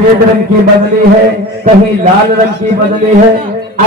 सफेद रंग की बदली है, कहीं लाल रंग की बदली है,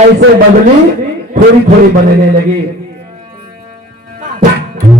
ऐसे बदली थोड़ी थोड़ी बनने लगी।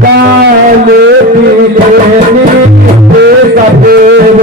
काले पीले नीले सफेद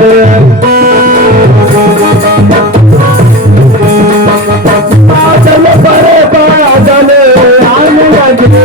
बादल बड़े बादल आने लगे।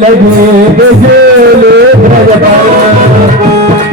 लगे गजले भरवाए,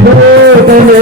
लगे गजले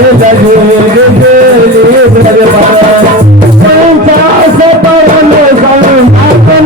भरवाए, पंचास परम संतान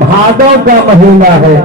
भादों का महीना है।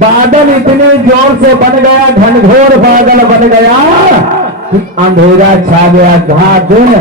बादल इतने जोर से बन गया, घनघोर बादल बन गया कि अंधेरा छा गया। घा दिन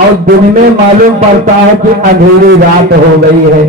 और दिन में मालूम पड़ता है कि अंधेरी रात हो गई है।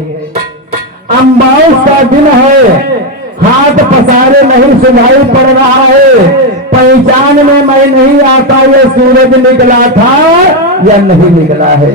अम्बाउस का दिन है, हाथ पसारे नहीं सुनाई पड़ रहा है, पहचान में मैं नहीं आता ये सूरज निकला था या नहीं निकला है।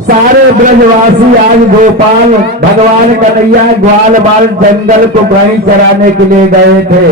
सारे ब्रजवासी आज गोपाल भगवान कन्हैया ग्वाल बाल जंगल को गाय चराने के लिए गए थे।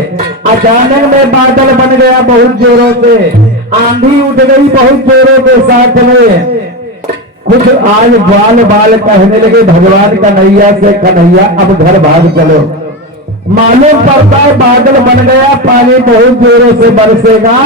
अचानक में बादल बन गया बहुत जोरों से, आंधी उठ गई बहुत जोरों के साथ में। कुछ आज ग्वाल बाल कहने लगे भगवान कन्हैया से, कन्हैया अब घर भाग चलो। मालूम पड़ता है बादल बन गया, पानी बहुत जोरों से बरसेगा,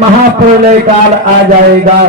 महाप्रलय काल आ जाएगा।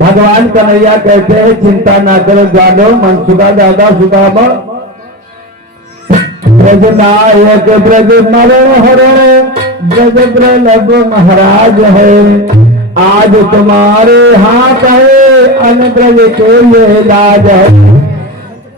भगवान कन्हैया कहते हैं चिंता ना करो, जानो मनसुखा दादा सुदामा ब्रज नायक ब्रज मनोहर ब्रज प्रलभ महाराज है। आज तुम्हारे हाथ है अन ब्रज के ये लाज है।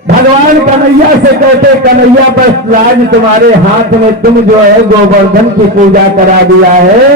भगवान कन्हैया से कहते कन्हैया बस राज तुम्हारे हाथ में, तुम जो है गोवर्धन की पूजा करा दिया है,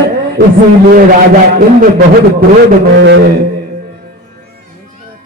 इसीलिए राजा इंद्र बहुत क्रोध में।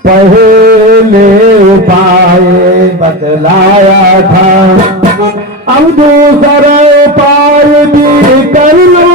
पहले उपाय बतलाया था, अब दूसरा उपाय भी कर लो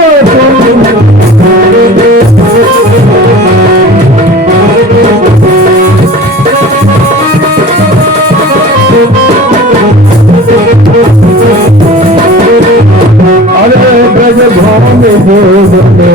अरे ब्रज भूमि जोड़ने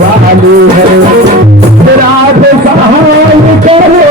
वाली है, रात सहाय करे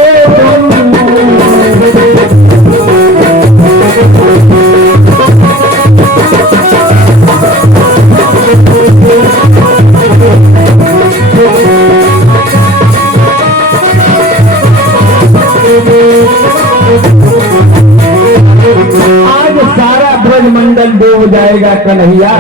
आज सारा ब्रजमंडल डूब जाएगा। कन्हैया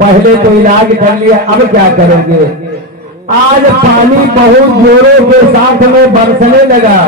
पहले तो इलाज कर लिया, अब क्या करेंगे। आज पानी बहुत जोरों के साथ में बरसने लगा,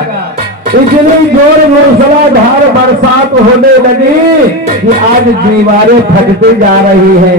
इतनी जोर मूसलाधार बरसात होने लगी कि आज दीवारें फटती जा रही है।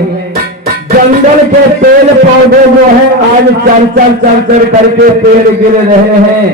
जंगल के पेड़ पौधे जो है आज चर करके पेड़ गिर रहे हैं,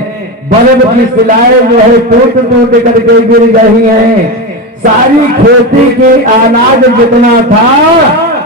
बल्ब की सिलाएं जो है टूट करके गिर रही हैं। सारी खेती की अनाज जितना था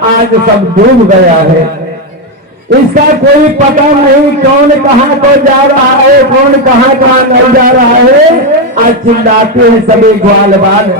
आज सब डूब गया है। इसका कोई पता नहीं कौन कहाँ को जा रहा है, कौन कहाँ नहीं जा रहा है। आज चिल्लाते हैं सभी ग्वाल बाल,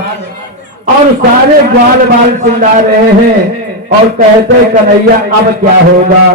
और सारे ग्वाल बाल चिल्ला रहे हैं और कहते कन्हैया अब क्या होगा।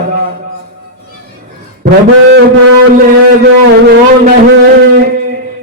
प्रभु बोले वो नहीं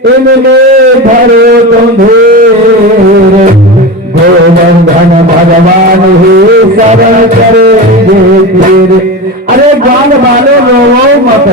इनमें धरो तुम्हें, गोवर्धन भगवान ही शरण करेंगे तेरे। अरे ग्वाल बालों रो मत,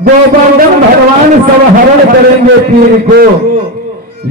गोवर्धन भगवान सब हरण करेंगे तीर को।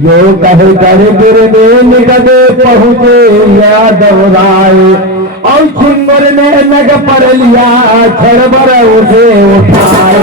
यो कहे कर गिरने निकटे पहुँचे यादव राय, और छिंगर ने नग पड़ लिया छड़बर उसे उठाए।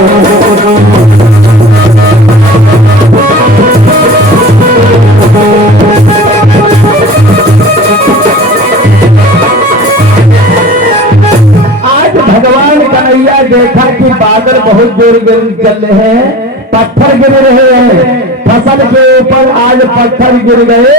कन्हैया देखा कि बादल बहुत जोर चल रहे हैं, पत्थर गिर रहे हैं, फसल के ऊपर आज पत्थर गिर गए,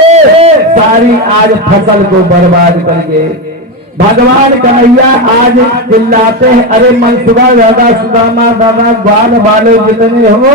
सारी आज फसल को बर्बाद कर गए। भगवान कन्हैया आज चिल्लाते हैं, अरे मनसुबा दादा, सुदामा दादा, ग्वाल वाले जितने हो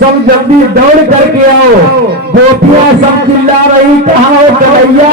सब जल्दी दौड़ करके आओ। गोपियां सब चिल्ला रही, कहाँ हो कन्हैया,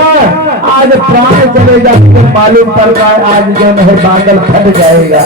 आज प्राण चले जाते, मालूम पड़ रहा है आज जो है बादल फट जाएगा।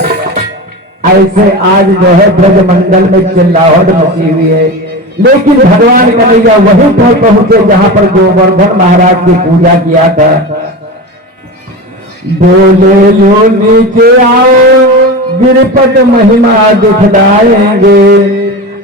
ऐसे आज जो है ब्रजमंडल में चिल्लाहट मची हुई है, लेकिन भगवान कन्हैया वहीं पर पहुंचे जहां पर गोवर्धन महाराज की पूजा किया था। बोले जो नीचे आओ गिरपत महिमा दिखलाएंगे,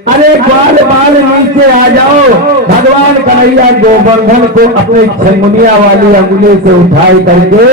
अरे ग्वाल बाल नीचे आ जाओ। भगवान कन्हैया गोवर्धन को अपने छमुनिया वाली अंगुली से उठाई करके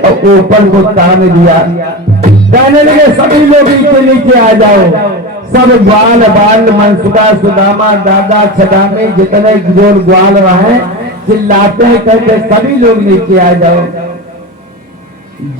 और ऊपर को तान दिया, कहने लगे सभी लोग नीचे आ जाओ। सब ग्वाल बाल, मनसुबा, सुदामा, दादा, छदामे जितने जोर ग्वाल रहे चिल्लाते कहते सभी लोग नीचे आ जाओ।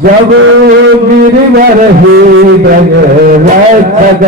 जब गिरवर ही ब्रज रक्षक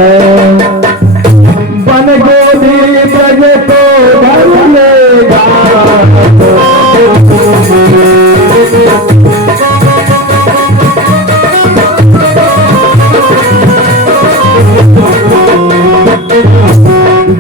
बन गोदी ब्रज को धरलेगा,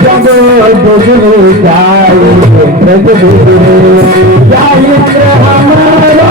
जब गुजरे जाए ब्रज गुजरे जाए हमारा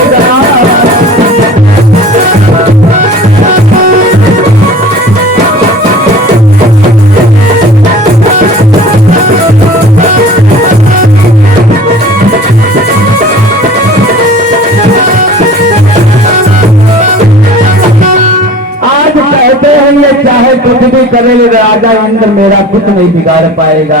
चाहे कुछ भी करे राजा इंद्र मेरा कुछ नहीं बिगाड़ पाएगा।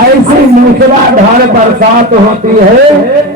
ऐसी मूसलाधार बरसात होती है,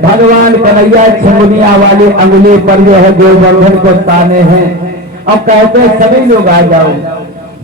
भगवान कन्हैया छमुनिया वाली अंगुली पर जो है गोवर्धन को ताने हैं और कहते सभी लोग आ जाओ।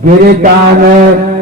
गिरे कान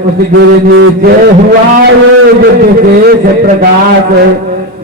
उस गिर नीचे हुआ विशेष प्रकाश,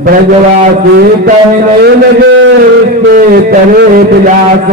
ब्रजवासी कहने लगे उसके करे विलास।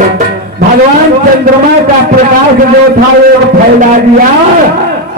भगवान चंद्रमा का प्रकाश जो था वो फैला दिया,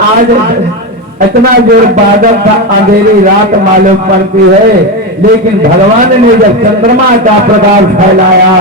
आज इतना जोर बादल था, अंधेरी रात मालूम पड़ती है, लेकिन भगवान ने जब चंद्रमा का प्रकाश फैलाया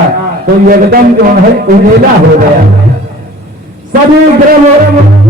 तो एकदम जो है उजेला हो गया। सभी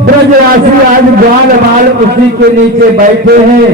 ब्रजवासी आज ग्वाल बाल उसी के नीचे बैठे हैं।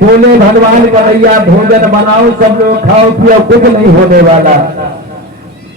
बोले भगवान कन्हैया भोजन बनाओ, सब लोग खाओ पियो, कुछ नहीं होने वाला।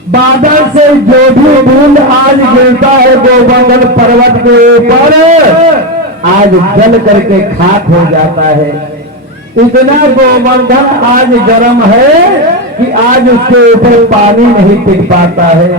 बादल से जो भी बूंद आज गिरता है गोवर्धन पर्वत के ऊपर, आज जल करके खाक हो जाता है। इतना गोवर्धन आज गर्म है कि आज उसके ऊपर पानी नहीं टिक पाता है।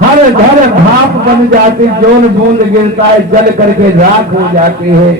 हर घर भाप बन जाती, जोन बूंद गिरता है जल करके राख हो जाती है।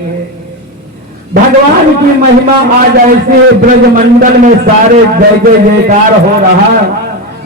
भगवान की महिमा आज ऐसी ब्रजमंडल में सारे जय जय जयकार हो रहा।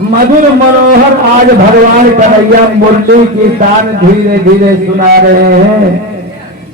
मधुर मनोहर आज भगवान कन्हैया मुरली की तान धीरे धीरे सुना रहे हैं।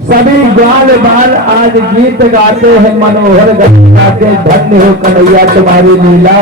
सभी ग्वाल बाल आज गीत गाते हैं, मनोहर गाते, धन्य हो कन्हैया तुम्हारी लीला।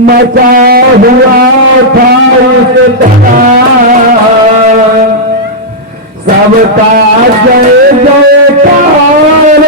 मचा हुआ था इस तरह सबका जय जयकार,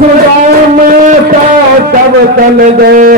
सुदाम का तब तल गए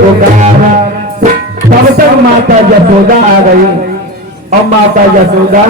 पुकार। तब तक माता यशोदा आ गई और माता यशोदा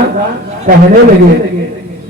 कहने लगी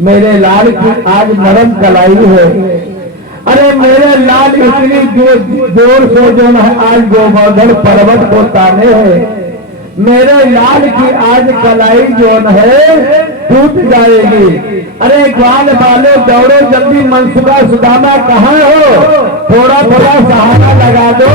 मेरे लाल की आज नरम कलाई है। अरे मेरे लाल इतनी जोर से जो है आज गोवर्धन पर्वत को ताने हैं, मेरे लाल की आज कलाई जो है टूट जाएगी। अरे ग्वाल वाले दौड़ो जल्दी, मनसुबा सुदामा कहाँ हो, थोड़ा थोड़ा सहारा लगा दो,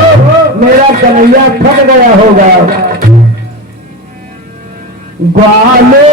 मेरा कन्हैया थक गया होगा। ग्वालो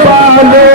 बालो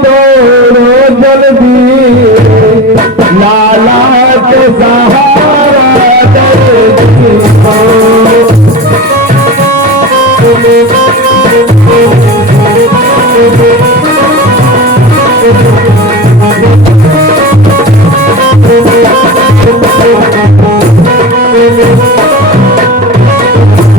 दौड़ो जल्दी, लाला के सहारा दे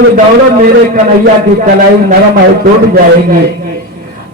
लोग दौड़ो, मेरे कन्हैया की कलाई नरम है टूट जाएगी।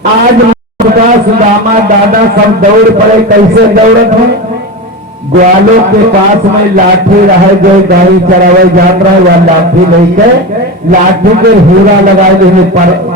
आज का सुदामा दादा सब दौड़ पड़े। कैसे दौड़त है? ग्वालों के पास में लाठी रहे, जो गाड़ी चरावे जात रहे वह लाठी लेके लाठी के हीरा लगाए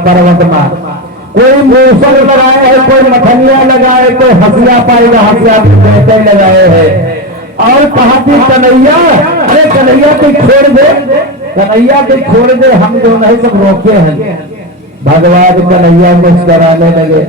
पर्वत में। कोई मूसल लगाए है, कोई मथनिया लगाए, कोई हंसिया पाएगा हंसिया बेटे लगाए है। और कहा कि कन्हैया, अरे कन्हैया को छोड़ दे, कन्हैया को छोड़ दे, हम जो नहीं सब रोके हैं। भगवान कन्हैया मुस्कुराने लगे।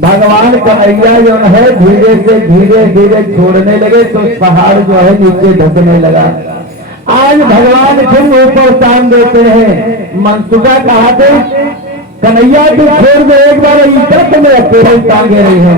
भगवान कन्हैया जो है धीरे से धीरे धीरे छोड़ने लगे तो पहाड़ जो है नीचे धसने लगा। आज भगवान फिर ऊपर तान देते हैं। मनसुबा कहा थे कन्हैया तू छोड़ दे, एक बार इज्जत में अकेले टांगे रही है।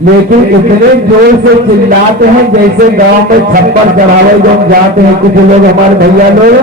लेकिन इतने जोर से चिल्लाते हैं जैसे गांव में छप्पर चढ़ावे जो जाते हैं कुछ लोग, हमारे भैया लोग,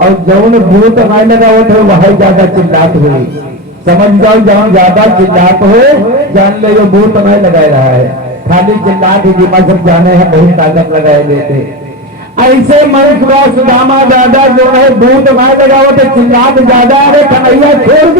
और जौन भूत आने लगा वो थे वही ज्यादा चिल्लात हुई। समझ जाओ, जहाँ ज्यादा चिल्लात हो जान ले जो भूत नहीं लगा रहा है। खाली चिल्लात ही दिमाग सब जाने हैं, बहुत ताकत लगाए देते। ऐसे मनुष्य सुदामा दादा जो है भूत नहीं लगा वो तो चिल्लात ज्यादा। अरे कन्हैया छोड़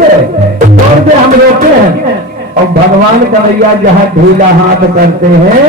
दे हम रोके हैं। और भगवान कन्हैया जहाँ ढीला हाथ करते हैं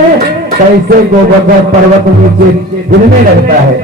कैसे गोवर्धन पर्वत नीचे गिरने लगता है।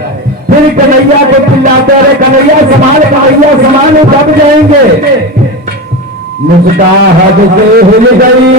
फिर कन्हैया को चिल्लाते, अरे कन्हैया संभाल दब जाएंगे। मुस्काहट से हिल गई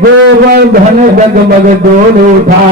गोवर्धन, जगमग डोल उठा।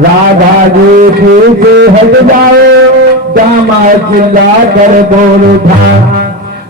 राधा जी पीछे हट जाओ, दामा चिल्ला कर बोल उठा।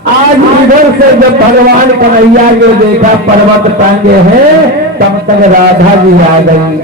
आज इधर से जब भगवान कन्हैया को देखा पर्वत टांगे हैं, तब तक राधा जी आ गई।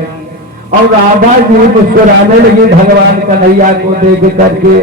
और राधा जी मुस्कुराने लगी भगवान कन्हैया को देख करके।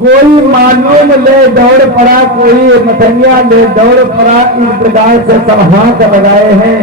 कोई मालूम ले दौड़ पड़ा, कोई मथनिया ले दौड़ पड़ा। इस प्रकार से सब हाथ लगाए हैं।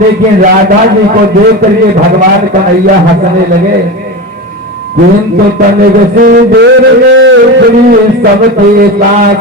लेकिन राधा जी को देख करके भगवान कन्हैया हंसने लगे। किंतु तनिक से देर में सबके पास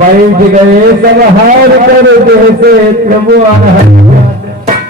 बैठ गए सब हार कर जैसे त्रिभुवन।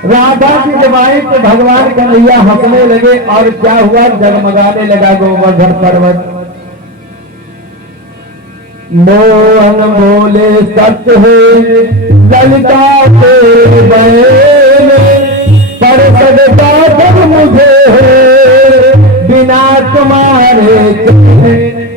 राधा की जमाई तो भगवान कन्हैया हंसने लगे। और क्या हुआ? जगमगाने लगा गोवर्धन पर्वत। मोहन बोले सत्य है ललिता के बैल, पर सदता सब मुझे है बिना तुम्हारे।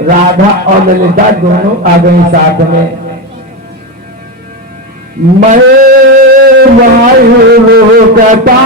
राधा और ललिता दोनों आ गई साथ में। मैं वायु रोकता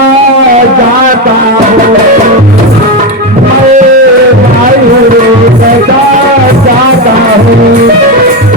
जाता हूँ, मैं वायु रोकता जाता हूँ,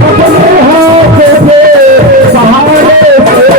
अपने हाथ से सहारे से।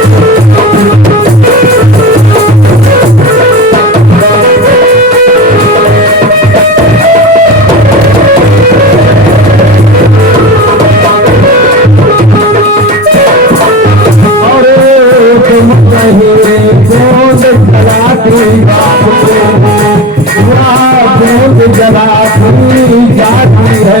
जाती है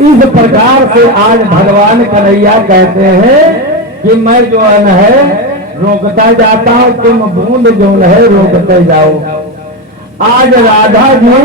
इस प्रकार से आज भगवान कन्हैया कहते हैं कि मैं जो है रोकता जाता हूं, तुम बूंद जो है रोकते जाओ। आज राधा जी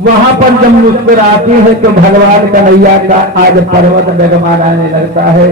वहां पर जब मुस्कुराती है तो भगवान कन्हैया का आज पर्वत डगमगाने लगता है।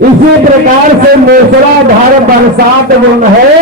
इसी प्रकार से मूसलाधार बरसात जो है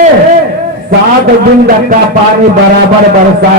7 दिन तक का पानी बराबर बरसा।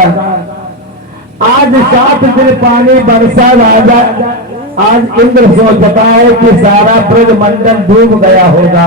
आज 7 दिन पानी बरसा। राजा आज इंद्र सोचता है कि सारा ब्रजमंडल डूब गया होगा,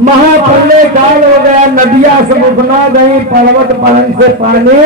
महाप्रलय काल हो गया, नदियां सब उफना गई, पर्वत पवन से पानी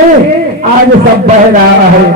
आज सब बह रहा है।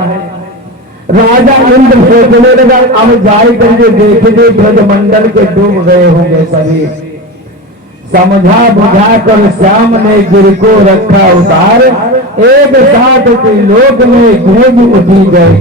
राजा इंद्र सोचने लगा अब जाए करके देखने ब्रजमंडल के डूब गए होंगे सभी। समझा बुझा कर श्याम ने गिर को रखा उतार, एक साथ के लोक में गूंज उठी गए।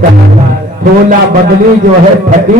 थोला बदली जो है फटी,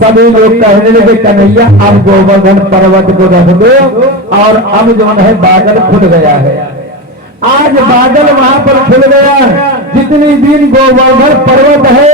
सभी लोग कहने लगे कन्हैया अब गोवर्धन पर्वत को रख दो, और अब जो है बादल खुल गया है। आज बादल वहां पर खुल गया। जितनी दिन गोवर्धन पर्वत है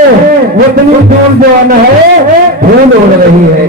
उतनी दूर जो है धूल उड़ रही है।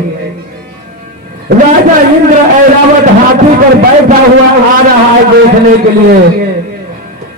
राजा इंद्र ऐरावत हाथी पर बैठा हुआ आ रहा है देखने के लिए।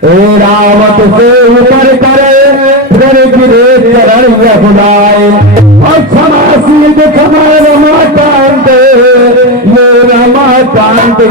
ऐरावत से ऊपर करे फिर गिरे चरण यहुदाए, और क्षमाशील क्षमा रमाकांत, ये रमाकांत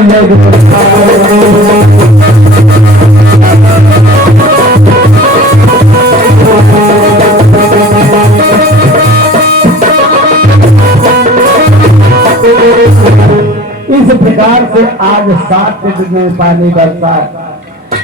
इस प्रकार से आज 7 दिन पानी बरसा।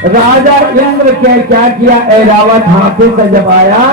राजा इंद्र के क्या किया, ऐरावत हाथी से जब आया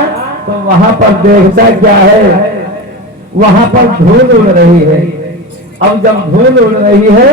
तो वहां पर देखता क्या है, वहां पर धूल उड़ रही है। अब जब धूल उड़ रही है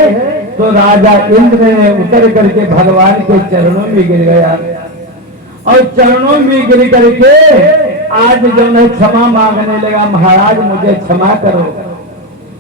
तो राजा इंद्र ने उतर करके भगवान के चरणों में गिर गया, और चरणों में गिर करके आज जो है क्षमा मांगने लगा। महाराज मुझे क्षमा करो,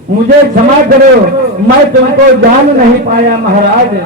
मुझे क्षमा करो, मैं तुमको जान नहीं पाया महाराज,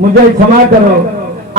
मुझे क्षमा करो।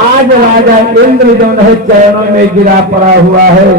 आज राजा इंद्र जो है चरणों में गिरा पड़ा हुआ है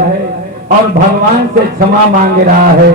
और भगवान से क्षमा मांग रहा है।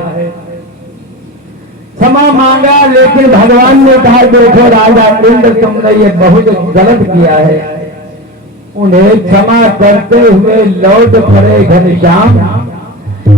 क्षमा मांगा, लेकिन भगवान ने कहा देखो राजा इंद्र तुमने ये बहुत गलत किया है। उन्हें क्षमा करते हुए लौट पड़े घनश्याम,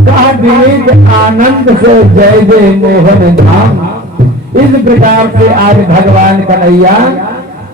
कहा विनीत आनंद से जय जय मोहन धाम। इस प्रकार से आज भगवान कन्हैया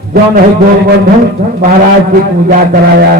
जो है गोवर्धन महाराज की पूजा कराया।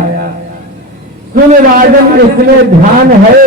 सुन राजन इसमें ध्यान है,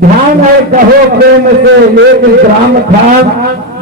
ध्यान है कहो प्रेम से। एक ग्राम था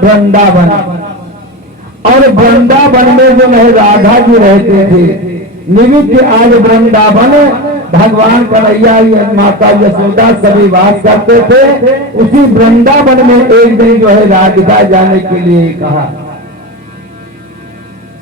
वृंदावन, और वृंदावन में जो है राधा जी रहते थे। निमित्त आज वृंदावन भगवान कन्हैया माता यशोदा सभी वास करते थे। उसी वृंदावन में एक दिन जो है राधिका जाने के लिए कहा।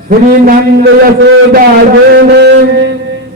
श्री नंद यशोदा जी ने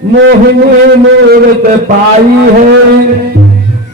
मोहिनी मूर्त पाई है,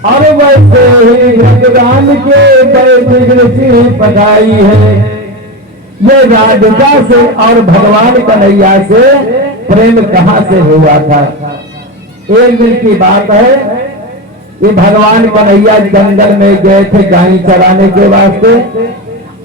और वैसे ही भगवान के बैठ पकाई है। ये राधिका से और भगवान कन्हैया से प्रेम कहाँ से हुआ था। एक दिन की बात है, ये भगवान कन्हैया जंगल में गए थे गाय चराने के वास्ते,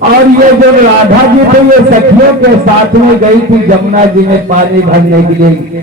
और ये जो राधा जी थे ये सखियों के साथ में गई थी जमुना जी में पानी भरने के लिए,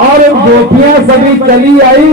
और गोपियां सभी चली आई,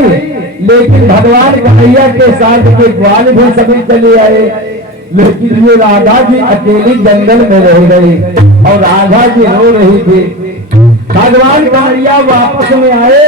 लेकिन भगवान कन्हैया के साथ के ग्वाल भी सभी चले आए, लेकिन ये राधा जी अकेली जंगल में रह गई, और राधा जी रो रही थी। भगवान कन्हैया वापस में आए,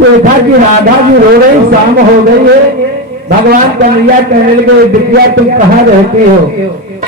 देखा कि राधा जी रो रही, शाम हो गई है। भगवान कन्हैया कहने लगे बिटिया तुम कहाँ रहती हो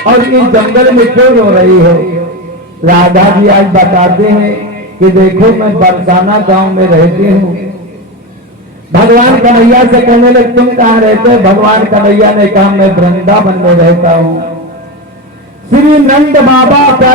और इस जंगल में क्यों रो रही हो। राधा जी आज बताते हैं कि देखो मैं बरसाना गांव में रहती हूँ। भगवान कन्हैया से कहने लगे तुम कहाँ रहते हो। भगवान कन्हैया ने कहा मैं वृंदावन में रहता हूँ। श्री नंद बाबा का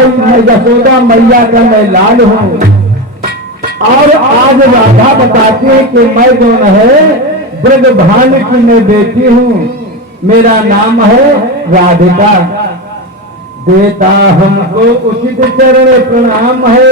यशोदा मैया का मैं लाल हूँ, और आज राधा बताती है कि मैं जो है ब्रजभान की मैं बेटी हूँ, मेरा नाम है राधिका। देता हमको उचित चरण प्रणाम है,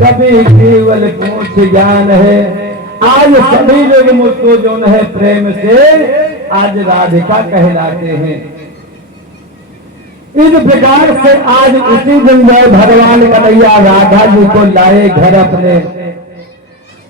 कभी केवल पूछ ज्ञान है। आज सभी लोग मुझको जो है प्रेम से आज राधिका कहलाते हैं। इस प्रकार से आज उसी दिन जो भगवान कन्हैया राधा जी को लाए घर अपने।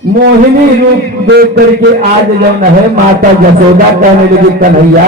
मोहिनी रूप देख करके आज जब है माता यशोदा कहने लगी कन्हैया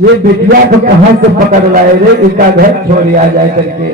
ये बिटिया को कहां से पकड़ लाए रे, इसका घर छोड़ आ जाए करके।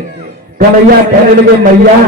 कन्हैया कहने लगे मैया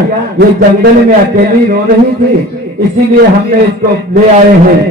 ये जंगल में अकेली रो रही थी, इसीलिए हमने इसको ले आए हैं।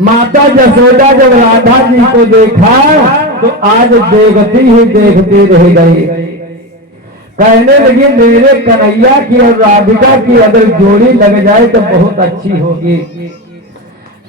माता यशोदा जब राधा जी को देखा तो आज देखती ही देखती रह गई। कहने लगी मेरे कन्हैया की और राधिका की अगर जोड़ी लग जाए तो बहुत अच्छी होगी।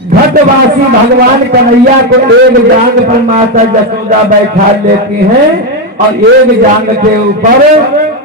घटवासी भगवान कन्हैया को एक जांग पर माता यशोदा बैठा लेती हैं और एक जांग के ऊपर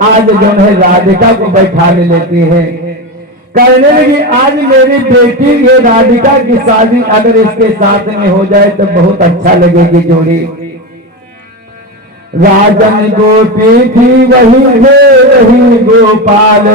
आज जो है राधिका को बैठा लेती हैं। कहने लगी आज मेरी बेटी ये राधिका की शादी अगर इसके साथ में हो जाए तो बहुत अच्छा लगेगी जोड़ी। राजन गोपी थी वही थे वही गोपाल,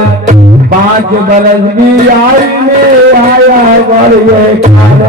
5 बरस भी आई में आया वर ये काल।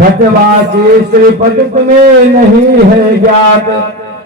घटवासी श्रीपद तुम्हें नहीं है ज्ञात,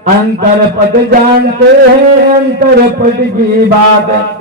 अंतर पद जानते हैं अंतर पद की बात।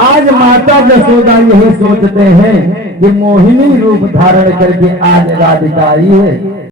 आज माता यशोदा यही सोचते हैं कि मोहिनी रूप धारण करके आज राधिका आई है।